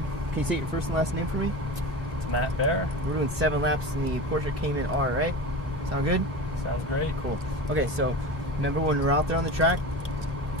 Can you say your first and last name for me? It's Matt Bear. We're doing 7 laps in the Porsche Cayman R, right? Sound good? Sounds great. Cool. Okay, so remember when we're out there on the track,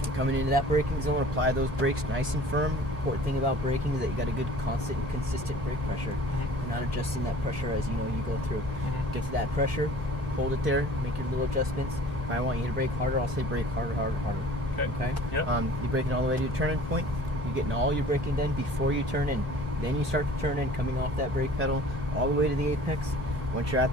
you're coming into that braking zone, apply those brakes nice and firm. Important thing about braking is that you got a good constant and consistent brake pressure. Mm-hmm. You're not adjusting that pressure as you go through. Mm-hmm. Get to that pressure, hold it there, make your little adjustments. If I want you to brake harder, I'll say brake harder, harder, harder. Okay? Yep. You're braking all the way to your turn-in point. You're getting all your braking done before you turn in. Then you start to turn in, coming off that brake pedal all the way to the apex. Once you're at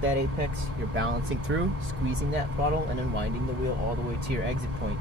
that apex, you're balancing through, squeezing that throttle, and then winding the wheel all the way to your exit point.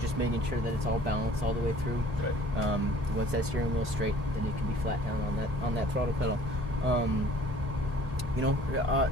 Just making sure that it's all balanced all the way through. Right. Once that steering wheel's straight, then you can be flat down on that throttle pedal.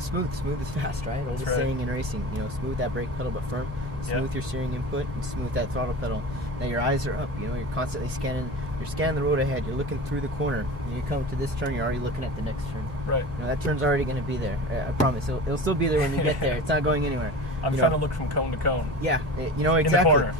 Smooth is fast, right? Old saying in racing. Smooth that brake pedal, but firm. Smooth your steering input and smooth that throttle pedal. Now your eyes are up. You're constantly scanning. You're scanning the road ahead. You're looking through the corner. You come to this turn, you're already looking at the next turn. Right. That turn's already going to be there. I promise. It'll still be there when you get there. It's not going anywhere. I'm trying to look from cone to cone. Yeah. Exactly. In the corner.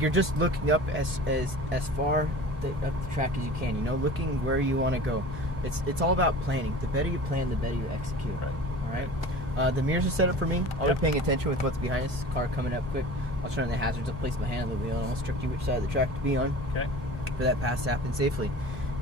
You're just looking up as far up the track as you can. Looking where you want to go. It's all about planning. The better you plan, the better you execute. Right. All right. The mirrors are set up for me. I'll be paying attention with what's behind us. Car coming up quick. I'll turn on the hazards. I'll place my hand on the wheel, and I'll instruct you which side of the track to be on. Okay. For that pass to happen safely.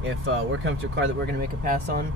If we're coming to a car that we're going to make a pass on,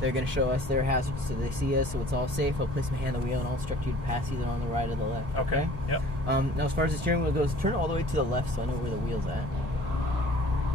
they're going to show us their hazards so they see us, so it's all safe. I'll place my hand on the wheel, and I'll instruct you to pass either on the right or the left. Okay. Yep. Now, as far as the steering wheel goes, turn it all the way to the left so I know where the wheel's at.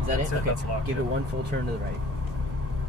Is that it? Okay. That's locked. Give it one full turn to the right.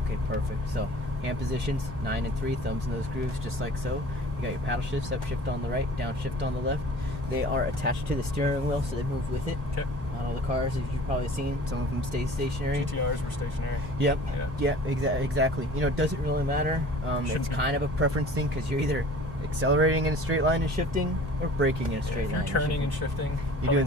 Okay, perfect. So, hand positions, 9 and 3, thumbs in those grooves, just like so. You got your paddle shifts, up shift on the right, down shift on the left. They are attached to the steering wheel, so they move with it. Okay. Not all the cars, as you've probably seen, some of them stay stationary. GTRs were stationary. Yep. Yeah. Exactly. It doesn't really matter. It's kind of a preference thing because you're either accelerating in a straight line and shifting, or braking in a straight line. If you're turning and shifting, you're doing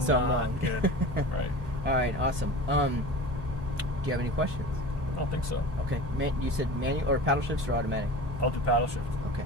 something wrong. Good. Right. All right. Awesome. Do you have any questions? I don't think so. Okay. You said manual or paddle shifts or automatic? I'll do paddle shift. Okay.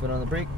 Foot on the brake.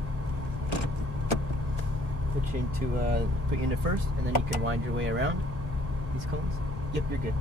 Put you into first, and then you can wind your way around these cones. Yep, you're good.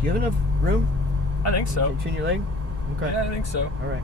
Do you have enough room? I think so. Between your leg? Okay. Yeah, I think so. All right.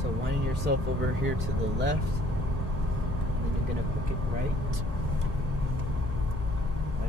So winding yourself over here to the left, and then you're gonna hook it right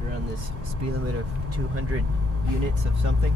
around this speed limit of 200 units of something.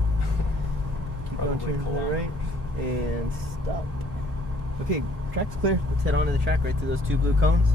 Keep going, turn to the right, and stop. Okay, track's clear. Let's head on to the track right through those 2 blue cones.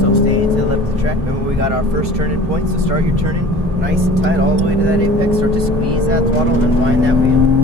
So staying to the left of the track. Remember, we got our first turn-in point, so start your turning nice and tight all the way to that apex. Start to squeeze that throttle and then wind that wheel.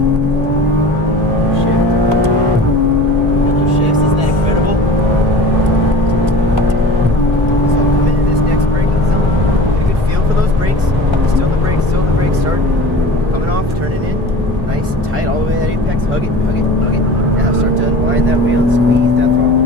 Hug it. Now start to unwind that wheel and squeeze that throttle.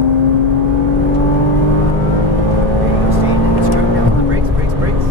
There you go, staying in this groove now. The brakes.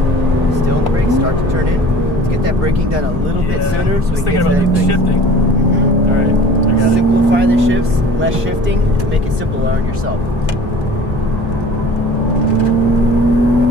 Still on the brakes, start to turn in. Let's get that braking done a little bit sooner so we can get to that apex. Shifting. Mm-hmm. Alright, I got Simplify the shifts, less shifting, and make it simpler on yourself.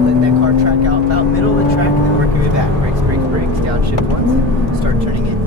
Let that car track out about middle of the track and then work your way back. Brakes. Downshift once, start turning in.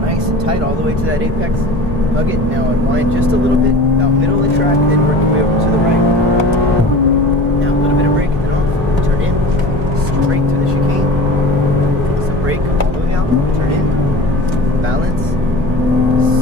Nice and tight all the way to that apex. Hug it. Now unwind just a little bit, about middle of the track, and then work your way over to the right. Now a little bit of brake and then off. Turn in, straight to the chicane. So brake all the way out, turn in, balance,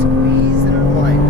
squeeze and unwind.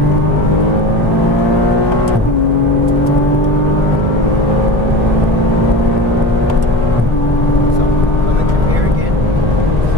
So coming through here again.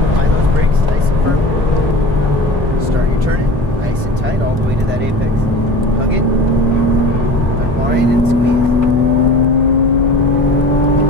Apply those brakes nice and firm. Start your turning, nice and tight, all the way to that apex. Hug it, unwind and squeeze.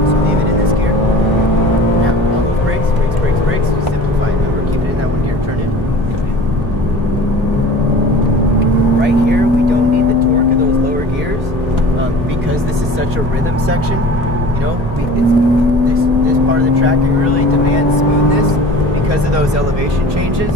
So leave it in this gear. Now, on those brakes. Just simplify. Remember, keep it in that one gear. Turn in. because of those elevation changes.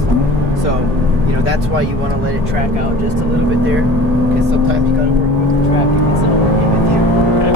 So, you know, that's why you want to let it track out just a little bit there, because sometimes you got to work with the track if it's not working with you. Okay.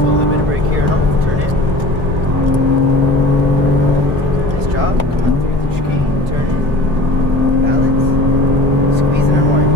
So a little bit of brake here and off, turn in. Nice job. Come on through the chicane, turn in. Balance. Squeeze and unwind.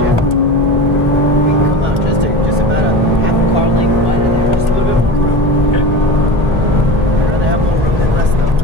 Check. We can come out just about a half a car length wider there, just a little bit more room. Okay. I'd rather have more room than less though.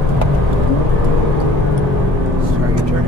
Start your turn.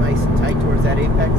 Nice and tight towards that apex.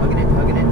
Hugging it, hugging it.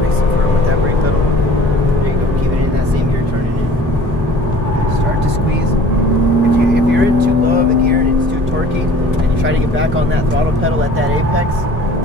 Nice and firm with that brake pedal. There you go. Keep it in that same gear, turning in. Start to squeeze. If you're in too low of a gear and it's too torquey, and you try to get back on that throttle pedal at that apex,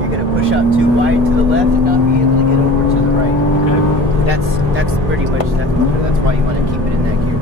you're gonna push out too wide to the left and not be able to get over to the right. Okay. That's pretty much that's why you want to keep it in that gear.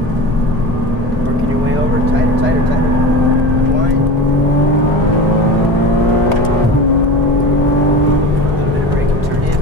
Working your way over, tighter, tighter, tighter. Unwind. A little bit of brake and turn in.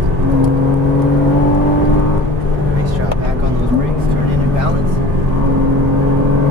Nice job. Back on those brakes. Turn in and balance.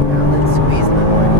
Balance, squeeze, and unwind.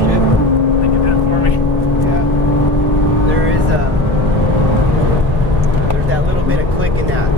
Chip. They did that for me. Yeah. There's that little bit of click in that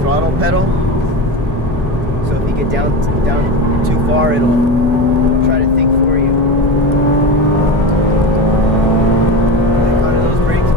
throttle pedal. So if you get down too far, it'll try to think for you. Back onto those brakes.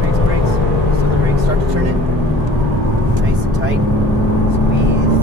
So the brakes start to turn in. Nice and tight. Squeeze.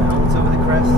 Balance over the crest.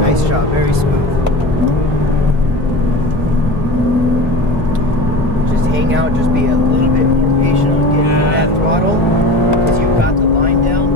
Nice job, very smooth. Just hang out, just be a little bit more patient on getting to that throttle, because you've got the line down.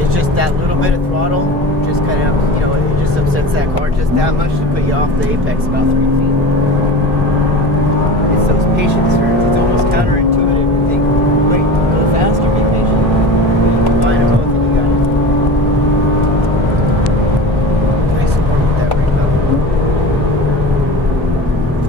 It's just that little bit of throttle, just kind of, you know, it just upsets that car just that much to put you off the apex about 3 feet. It's those patience turns. It's almost counterintuitive. You think, wait, go faster, be patient. But you combine them both and you got it. Nice and warm with that brake pedal.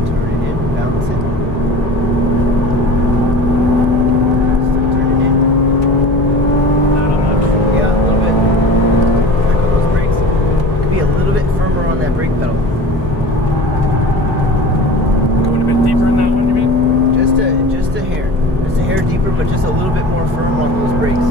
Turn it in, balance it. Still turn it in. Not much. Yeah, a little bit. Back on those brakes. You could be a little bit firmer on that brake pedal. Going a bit deeper in that one, you mean? Just a hair. Just a hair deeper, but just a little bit more firm on those brakes.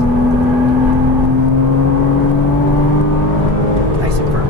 Nice and firm.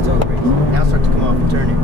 Still on the brakes. Now start to come off and turn it.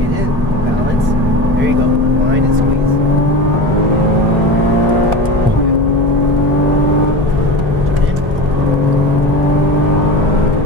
Get in. Balance. There you go. Unwind and squeeze. Turn in.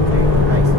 Okay, nice.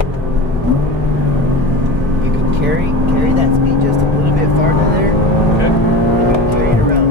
You can carry that speed just a little bit farther there. Okay. And you can carry it around.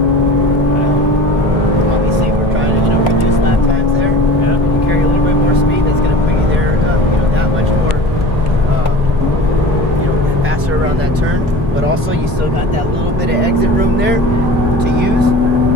Obviously, we're trying to, you know, reduce lap times there. Yeah. You carry a little bit more speed, that's going to put you there, you know, that much more, you know, faster around that turn. But also, you still got that little bit of exit room there to use.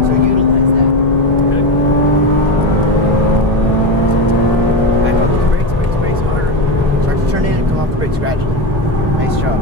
So utilize that. Okay. Back on those brakes, harder. Start to turn in and come off the brakes gradually. Nice job.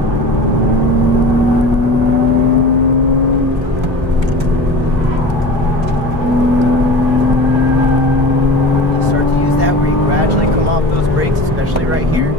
You start to use that where you gradually come off those brakes, especially right here.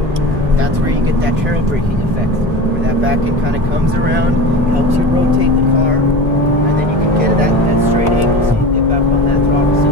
That's where you get that trail braking effect, where that back end kind of comes around, helps you rotate the car, and then you can get that straight angle so you can get back on that throttle. So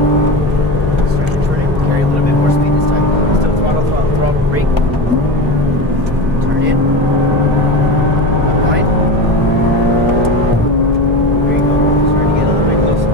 start to turn in, carry a little bit more speed this time. Still throttle, brake. Turn in. Unwind. There you go. Starting to get a little bit closer.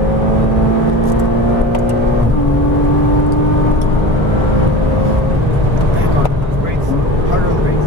Back on those brakes. Harder on the brakes.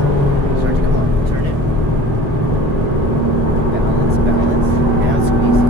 Start to come on. Turn in. Balance. Now squeeze.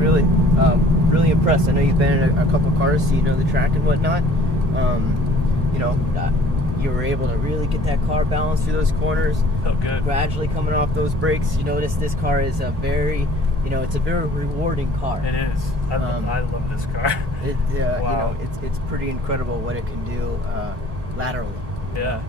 really, really impressed. I know you've been in a couple cars, so you know the track and whatnot. You know, you were able to really get that car balanced through those corners. Oh, good. Gradually coming off those brakes. You notice this car is a very, you know, it's a very rewarding car. It is. I love this car. You Wow. know, it's pretty incredible what it can do laterally. Yeah.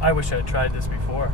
I wish I had tried this before.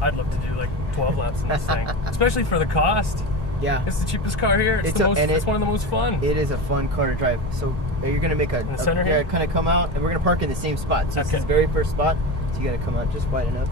I'd love to do like 12 laps in this thing, especially for the cost. Yeah. It's the cheapest car here. It's one of the most fun. It is a fun car to drive. So you're gonna make in the center yeah, here? kind of come out, and we're gonna park in the same spot. So Okay. this is the very first spot. So you gotta come out just wide enough.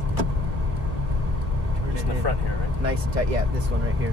We're just in the front here, right? Nice and tight. Yeah, this one right here.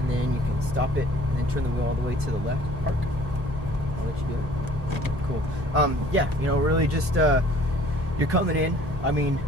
And then you can stop it, and then turn the wheel all the way to the left. Park. I'll let you do it. Cool. Yeah, you know, really just you're coming in. I mean,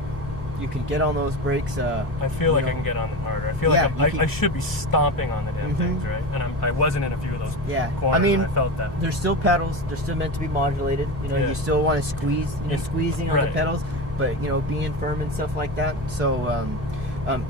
you can get on those brakes. I feel like I can get on them harder. I feel like I should be stomping on the damn things, right? And I wasn't in a few of those corners. I mean, and I felt that. There's still pedals. They're still meant to be modulated. You know, you still want to squeeze. You know, squeezing on the pedals, but you know, being firm and stuff like that. So,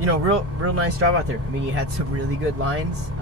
you know, real nice job out there. I mean, you had some really good lines.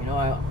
You know,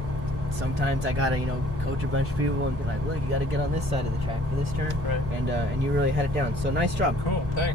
sometimes I gotta, you know, coach a bunch of people and be like, look, you gotta get on this side of the track for this turn, right? And you really had it down. So nice job. Cool. Thanks.